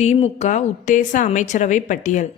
திமுக உத்தேச அமைச்சரவை பட்டியல்.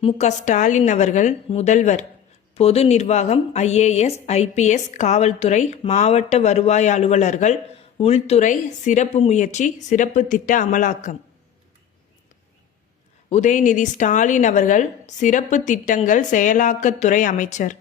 மு.க.ஸ்டாலின் அவர்கள் முதல்வர். பொது நிர்வாகம், IAS, IPS, காவல்துறை, மாவட்ட வருவாய் அலுவலர்கள், உள்துறை, சிறப்பு முயற்சி, சிறப்பு திட்ட அமலாக்கம். உதயநிதி ஸ்டாலின் அவர்கள் சிறப்பு திட்டங்கள் செயலாக்கத்துறை அமைச்சர்.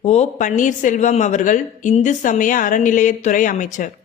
ஓ. பன்னீர்செல்வம் அவர்கள் இந்து சமய அறநிலையத்துறை அமைச்சர்.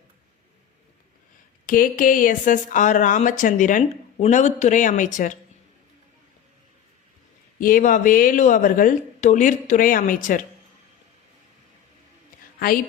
KKSSR ராமச்சந்திரன் உணவுத்துறை அமைச்சர். ஏவா வேலு அவர்கள் தொழிற்துறை அமைச்சர்.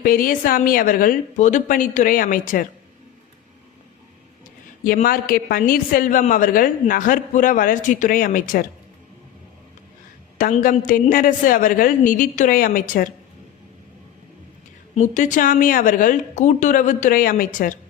பெரியசாமி அவர்கள் பொதுப்பணித்துறை அமைச்சர். MRK பன்னீர்செல்வம் அவர்கள் நகர்ப்புற வளர்ச்சித்துறை அமைச்சர். தங்கம் தென்னரசு அவர்கள் நிதித்துறை அமைச்சர். முத்துசாமி அவர்கள் கூட்டுறவுத்துறை அமைச்சர்.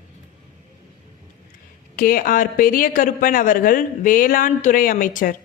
KR பெரிய கருப்பன் அவர்கள் வேளாண் துறை அமைச்சர்.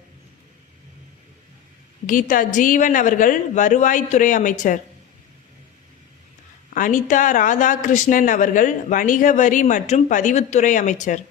கீதா ஜீவன் அவர்கள் வருவாய்த்துறை அமைச்சர். அனிதா ராதாகிருஷ்ணன் அவர்கள் வணிக வரி மற்றும் பதிவுத்துறை அமைச்சர்.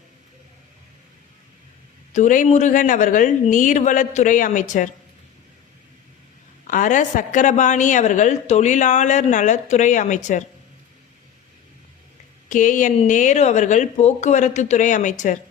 துரைமுருகன் அவர்கள் நீர்வளத்துறை அமைச்சர். சக்கரபாணி அவர்கள் தொழிலாளர் நலத்துறை அமைச்சர். KN நேரு அவர்கள் போக்குவரத்து துறை அமைச்சர்.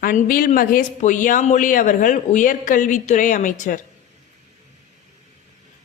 அன்பில் மகேஷ் பொய்யாமொழி அவர்கள் உயர்கல்வித்துறை அமைச்சர்.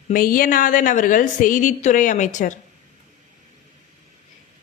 மெய்யநாதன் அவர்கள் செய்தித்துறை அமைச்சர்.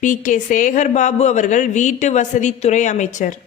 PK சேகர்பாபு அவர்கள் வீட்டு வசதித்துறை அமைச்சர்.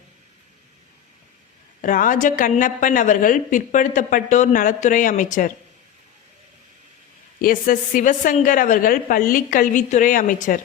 ராஜகண்ணப்பன் அவர்கள் பிற்படுத்தப்பட்டோர் நலத்துறை அமைச்சர். SS சிவசங்கர் அவர்கள் பள்ளிக் கல்வித்துறை அமைச்சர்.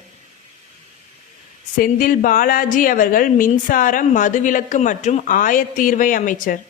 செந்தில் பாலாஜி அவர்கள் மின்சாரம், மதுவிலக்கு மற்றும் ஆயத்தீர்வை அமைச்சர்.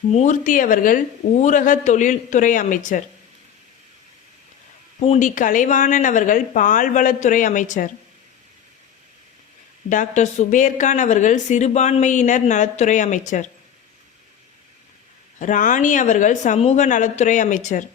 மூர்த்தி அவர்கள் ஊரக தொழில்துறை அமைச்சர். பூண்டி கலைவாணன் அவர்கள் பால்வளத்துறை அமைச்சர். டாக்டர் சுபேர்கான் அவர்கள் சிறுபான்மையினர் நலத்துறை அமைச்சர். ராணி அவர்கள் சமூக நலத்துறை அமைச்சர்.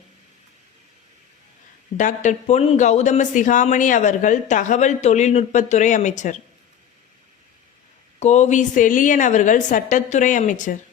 டாக்டர் பொன் கௌதம சிகாமணி அவர்கள் தகவல் தொழில்நுட்பத்துறை அமைச்சர். கோவி செழியன் அவர்கள் சட்டத்துறை அமைச்சர்.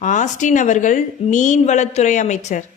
ஆஸ்டின் அவர்கள் மீன்வளத்துறை அமைச்சர்.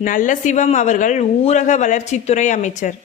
நல்லசிவம் அவர்கள் ஊரக வளர்ச்சித்துறை அமைச்சர்.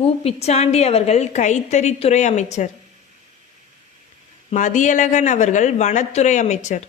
பிச்சாண்டி அவர்கள் கைத்தறித்துறை அமைச்சர். மதியழகன் அவர்கள் வனத்துறை அமைச்சர்.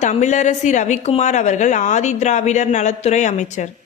தமிழரசி ரவிக்குமார் அவர்கள் ஆதிதிராவிடர் நலத்துறை அமைச்சர்.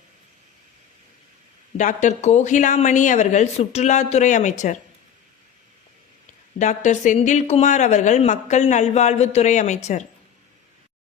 டாக்டர் கோகிலாமணி அவர்கள் சுற்றுலாத்துறை அமைச்சர். டாக்டர் செந்தில்குமார் அவர்கள் மக்கள் நல்வாழ்வுத்துறை அமைச்சர்.